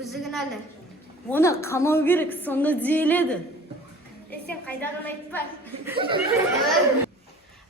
Өзі кінәлі. Оны қамау керек, сонда дейіледі. Сен қайдағын айтпа.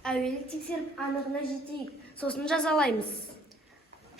Әуелі тексеріп анығына жетейік, сосын жазалаймыз.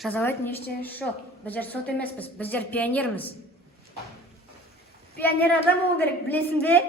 Жазалайтын ештеңесі жоқ. Біздер сот емеспіз, біздер пионерміз. Пионер адам болу керек, білесің бе?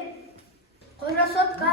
Қожа сотқа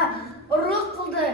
ұрлық қылды.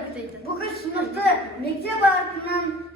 Бүкіл сыныпты мектеп артынан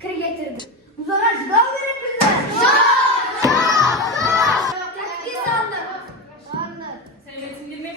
кіргетірді. Мұзаға ждау керек бізді. Тәртіпке салды. Сәлеметсіңдер ме?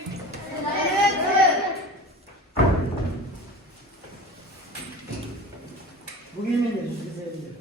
Бүгінмендер жүргізеріндер.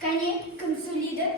Кәне, кім сөйлейді?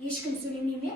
Ешкім сөйлемей ме?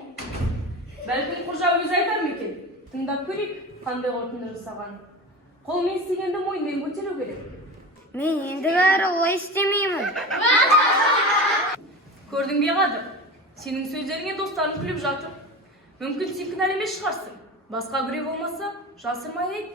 Бәлкім қожа өзі айтар ма екен? Тыңдап көрейік, қандай қорытынды жасаған. Қолмен істегенді мойнымен көтеру керек. Мен ендігі әрі олай істемеймін. Көрдің бе Қадыр? Сенің сөздеріңе достарың күліп жатыр. Мүмкін сен кінәлі емес шығарсың. Басқа біреу болмаса, жасырмай айт.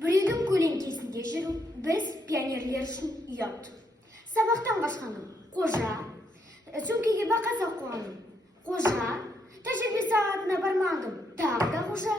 Біреудің көлеңкесінде жүру біз пионерлер үшін ұят. Сабақтан қашқаным қожа, сөмкеге бақа салып қойғаным қожа, тәжірибе сағатына бармағаным тағы да қожа.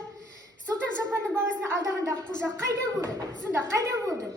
Сұлтан шапанның баласына алдағанда қожа қайда болды? Сонда қайда болды?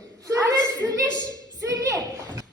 Сөйле.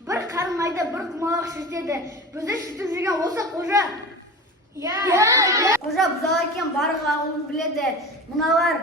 Бір қармайды, бір құмалақ шертеді. Бізді шүтіп жүрген осы қожа. Қожа бұзала екен барлық ауыл біледі. Мыналар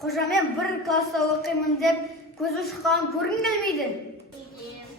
қожамен бір класста оқимын деп көзі шыққан көргің келмейді.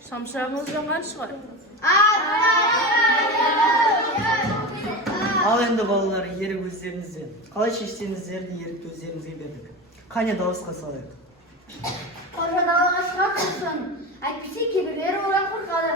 Шамшырағыңыз жанған шығар. Ал енді балалар, ерік өздеріңізден. Қалай шешсеңіздерді ерікті өздеріңізге бердік. Қане дауысқа салайық. Қожа далаға шығар тұрсын. Әйтпесе кейбіреулер одан қорқады.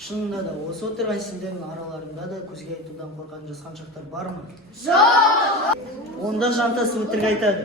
Шынында да, осы отырған сендердің араларында да көзге айтудан қорқан жасқаншақтар бар ма? Жоқ! Онда жантасы өтірік айтады.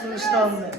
Тынышталыңдар.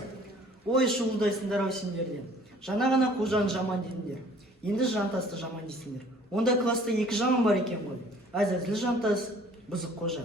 Ой, шуылдайсыңдар ау сендерден. Жаңа ғана қожаны жаман дедіңдер. Енді жантасты жаман дейсіңдер. Онда класста екі жаман бар екен ғой. Әзәзіл жантас, бұзық қожа.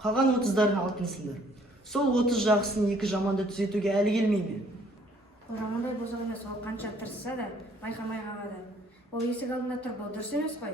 Қалған 30-дарын алтынсыңдар. Сол 30 жақсысын екі жаманды түзетуге әлі келмей ме? Қожамындай бұзық емес, ол қанша тырысса да, байқамай қалады. Ол есік алдында тұр, бұл дұрыс емес қой.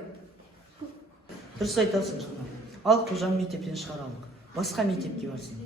Дұрыс айтасың жаңа. Ал қожаны мектептен шығаралық. Басқа мектепке барсын.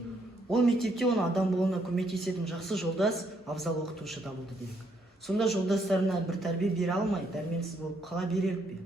Ол мектепте оны адам болуына көмектесетін жақсы жолдас, абзал оқытушы табылды делік. Сонда жолдастарына бір тәрбие бере алмай, дәрменсіз болып қала берер бе?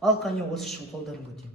Ал қане осы үшін қолдарын көтер.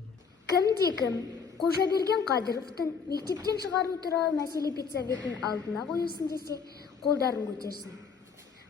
Кім-кім Қожаберген Қадыровтың мектептен шығару туралы мәселе педсоветтің алдына қойылсын десе, қолдарын көтерсін.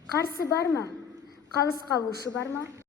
Қарсы бар ма? Қалыс қалушы бар ма?